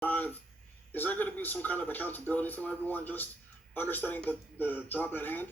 drive, is there going to be some kind of accountability from everyone, just understanding the job at hand?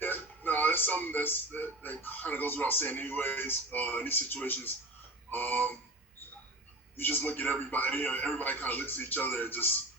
Yeah, no, that's something that kind of goes without saying, anyways. In these situations, um, you just look at everybody. Everybody kind of looks at each other and just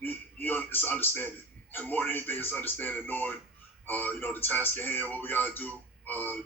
it's understanding. And more than anything, it's understanding, knowing the task at hand, what we got to do,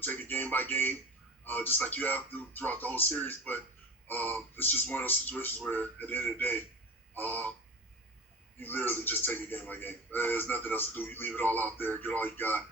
take it game by game, just like you have to throughout the whole series. But it's just one of those situations where, at the end of the day, uh, you literally just take it game by game. There's nothing else to do. You leave it all out there, get all you got,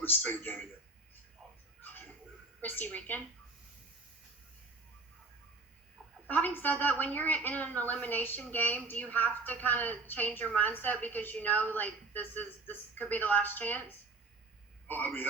but just take it game to game. Christy Rican. Having said that, when you're in an elimination game, do you have to kind of change your mindset because like this could be the last chance? Oh, I mean,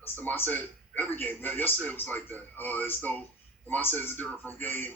that's the mindset every game. Yesterday it was like that. It's no The mindset is different from game.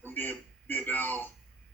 From being down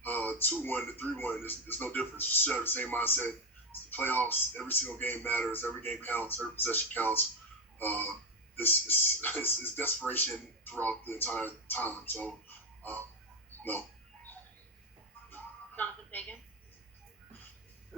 2-1 to 3-1. There's no difference. You should have the same mindset. It's the playoffs. Every single game matters. Every game counts. Every possession counts. It's desperation throughout the entire time. So, no. Jonathan Fagan.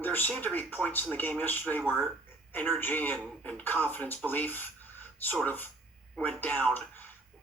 There seemed to be points in the game yesterday where energy and confidence, belief sort of went down.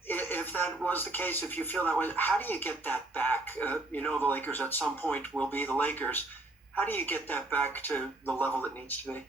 If that was the case, if you feel that way, how do you get that back? The Lakers at some point will be the Lakers. How do you get that back to the level it needs to be?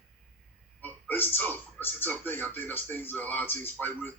It's tough. It's a tough thing. I think that's things that a lot of teams fight with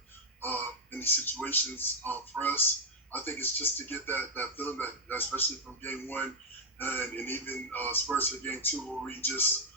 in these situations. For us, I think it's just to get that feeling back, especially from game one and even Spurs to game two, where we just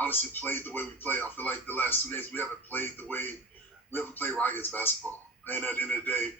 honestly played the way we play. I feel like the last 2 days we haven't played Rockets basketball. And at the end of the day,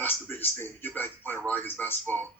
that's the biggest thing, to get back to playing Rockets basketball.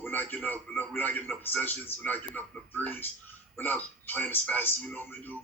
We're not getting enough possessions. We're not getting enough threes. We're not playing as fast as we normally do.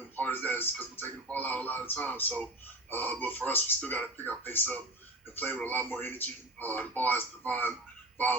And part of that is because we're taking the ball out a lot of times. So, but for us, we still got to pick our pace up and play with a lot more energy. The ball has to find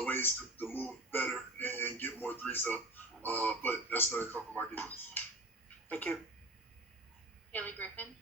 ways to move better and get more threes up. But that's going to come from our defense. Thank you. Haley Griffin.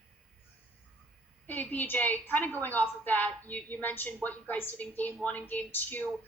Hey, BJ, kind of going off of that, you mentioned what you guys did in game one and game two.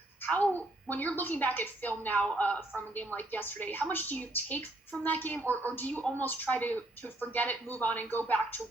When you're looking back at film now from a game like yesterday, how much do you take from that game, or do you almost try to forget it, move on, and go back to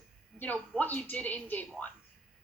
what you did in game one?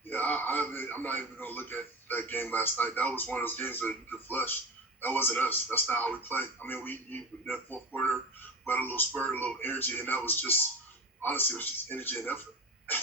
Yeah, I'm not even going to look at that game last night. That was one of those games that you could flush. That wasn't us. That's not how we play. I mean, in that fourth quarter, we had a little spurt, a little energy, and that was just, honestly, it was just energy and effort.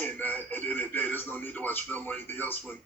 And at the end of the day, there's no need to watch film or anything else when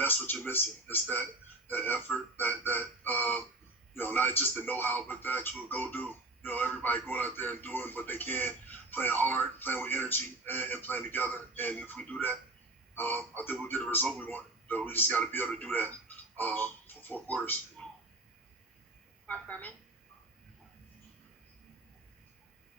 that's what you're missing. It's that effort, that not just the know-how, but the actual go do. Everybody going out there and doing what they can, playing hard, playing with energy, and playing together. And if we do that, I think we'll get the result we want. So we just got to be able to do that for 4 quarters. Mark Berman.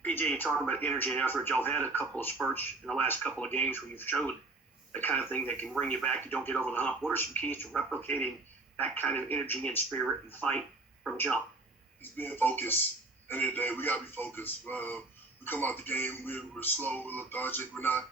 PJ, you talk about energy and effort. Y'all had a couple of spurts in the last couple of games where you've showed the kind of thing that can bring you back. You don't get over the hump. What are some keys to replicating that kind of energy and spirit and fight from jump? It's being focused. At the end of the day, we got to be focused. We come out the game, we're slow, we're lethargic, we're not,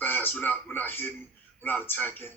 fast, we're not hitting, we're not attacking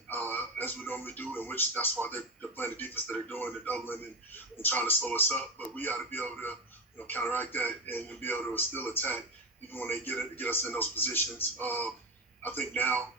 as we normally do, in which that's why they're playing the defense that they're doing, they're doubling and trying to slow us up. But we got to be able to counteract that and be able to still attack even when they get us in those positions. I think now,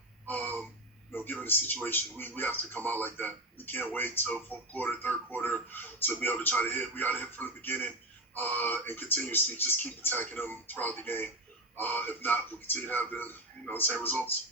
given the situation, we have to come out like that. We can't wait till fourth quarter, third quarter to be able to try to hit. We got to hit from the beginning and continuously just keep attacking them throughout the game. If not, we'll continue to have the same results.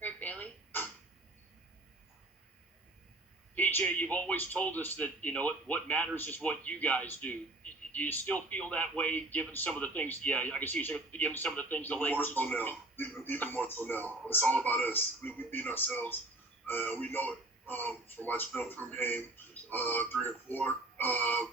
Greg Bailey. PJ, you've always told us that what matters is what you guys do. Do you still feel that way, given some of the things? Yeah, I can see you given some of the things the Lakers. More so now, even more so now. It's all about us. We beat ourselves. We know it from watching film from game 3 and 4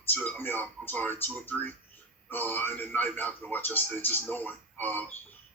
2 and 3, and then not even having to watch yesterday. Just knowing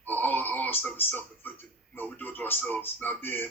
all our stuff is self-inflicted. We do it to ourselves. Not being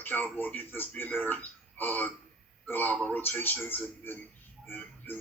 accountable on defense, being there. A lot of our rotations and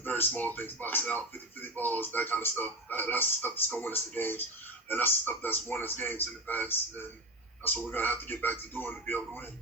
very small things, boxing out 50-50 balls, that kind of stuff. That's the stuff that's going to win us the games. And that's the stuff that's won us games in the past. And that's what we're going to have to get back to doing to be able to win.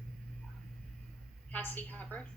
Cassidy Hubbard.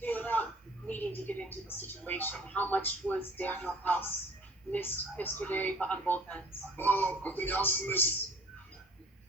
PJ, without needing to get into the situation, how much was Daniel House missed yesterday on both ends? I think House is missed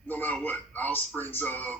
no matter what. House brings a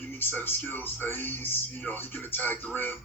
unique set of skills that he can attack the rim.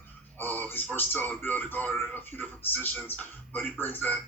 He's versatile and be able to guard a few different positions, but he brings that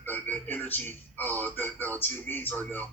energy that our team needs right now.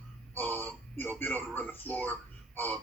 Being able to run the floor,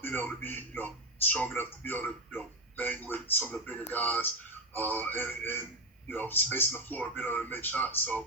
being able to be strong enough to be able to bang with some of the bigger guys, and spacing the floor, being able to make shots. So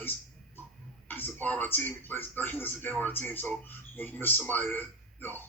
he's a part of our team. He plays 30 minutes a game on our team. So when you miss somebody that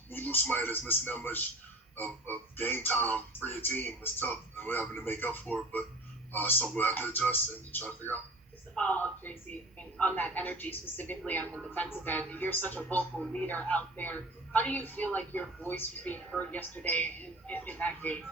when you lose somebody that's missing that much of game time for your team, it's tough, and we're having to make up for it. But so we'll have to adjust and try to figure out. Just to follow up, Tracy, and on that energy, specifically on the defensive end, you're such a vocal leader out there. How do you feel like your voice was being heard yesterday in that game?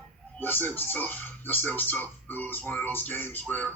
Yesterday was tough. Yesterday was tough. It was one of those games where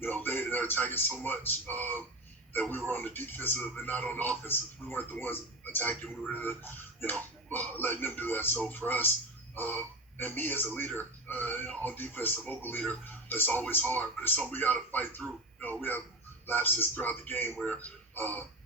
they're attacking so much that we were on the defensive and not on the offensive. We weren't the ones attacking. We were letting them do that. So for us, and me as a leader on defense, a vocal leader, it's always hard, but it's something we got to fight through. We have lapses throughout the game where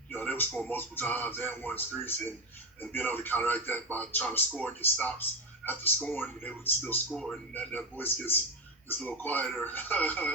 they were scoring multiple times and won threes, and being able to counteract that by trying to score and get stops after scoring, they would still score, and that voice gets a little quieter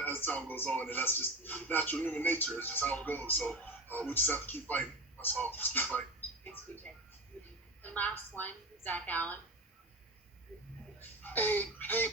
as time goes on, and that's just natural human nature. It's just how it goes. So we just have to keep fighting. That's all. Just keep fighting. Thanks, PJ. The last one, Zach Allen. Hey,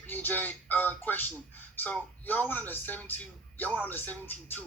PJ. Question. So y'all went on a 17-2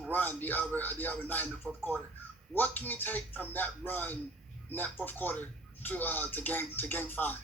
run the other night in the fourth quarter. What can you take from that run in that fourth quarter to game 5?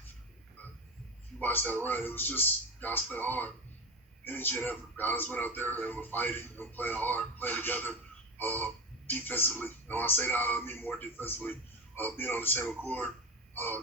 If you watch that run, it was just guys playing hard. Energy and effort. Guys went out there and were fighting and playing hard, playing together defensively. And when I say that, I mean more defensively. Being on the same accord,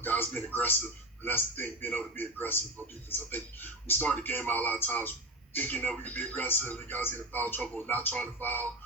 guys being aggressive. And that's the thing, being able to be aggressive on defense. I think we started the game out a lot of times thinking that we could be aggressive and guys get in foul trouble, not trying to foul.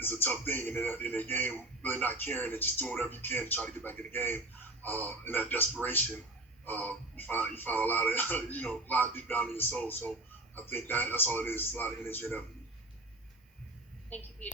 It's a tough thing. And then in the game, really not caring and just doing whatever you can to try to get back in the game. And that desperation, you find a lot of a lot deep down in your soul. So I think that's all it is. It's a lot of energy and effort. Thank you, PJ.